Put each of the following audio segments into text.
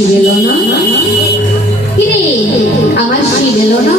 শিব এলো না? কিরে আমার শিব এলো না?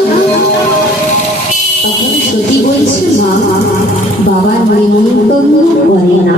তখন সতী বলছে, মা বাবার নিমন্ত্রণ করে না।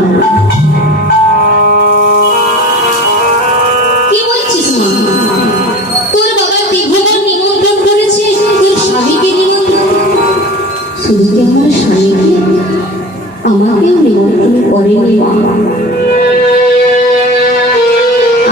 কি বলছিস মা? তোর বাবা দীর্ঘবার নিমন্ত্রণ করেছে, তোর স্বামীকে নিমন্ত্রণ, শুধু কি আমার স্বামীকে, আমাকেও নিমন্ত্রণ করেনি মা,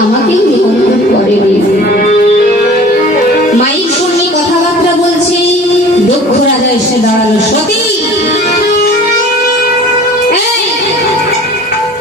আমাকেও নিমন্ত্রণ করেনি। মাইক শুনে কথাবার্তা বলছে, দক্ষ রাজা এসে দাঁড়ালো। সতী,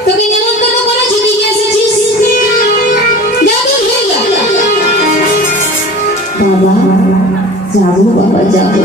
তোকে নিমন্ত্রণ করেছি, তুই এসেছিস? বাবা যাবো, বাবা যাবো,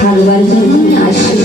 থাকবার জন্য আসি।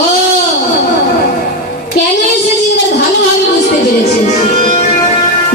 ও কেন এসেছিস ভালোভাবে বুঝতে পেরেছিস,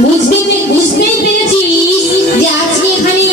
বুঝতেই পেরেছিস যে আজকে এখানে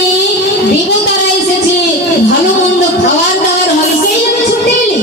দেবতারা এসেছে, ভালো মন্দ খাবার দাবার হবে, সেই জন্য ছুটে এলি?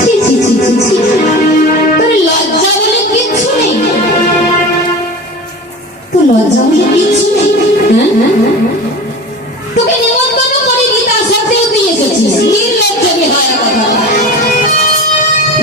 ছি ছি ছি ছি ছি, তোর লজ্জা বলে কিচ্ছু নেই, তোর লজ্জা বলে কিচ্ছু নেই। তোকে নিমন্ত্রণ করিনি, তার সত্ত্বেও তুই এসেছিস, নির্লজ্জা বেহায়া কথা।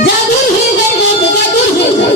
জাদুর হয়ে যায়, জাদুর হয়ে যায়।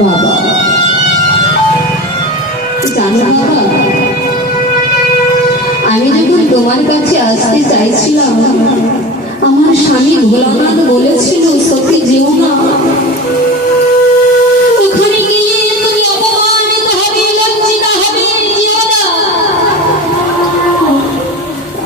বাবা জানো বাবা, আমি যখন তোমার কাছে আসতে চাইছিলাম, আমার স্বামী ভোলানাথ বলেছিল, সত্যি যেও না, ওখানে গিয়ে তুমি অপমানিত হবে, লজ্জিত হবে, যেও না।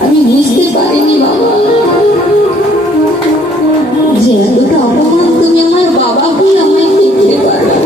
আমি বুঝতে পারিনি বাবা যে এতটা অপমান তুমি আমার বাবা হয়ে আমায় দিতে পারো।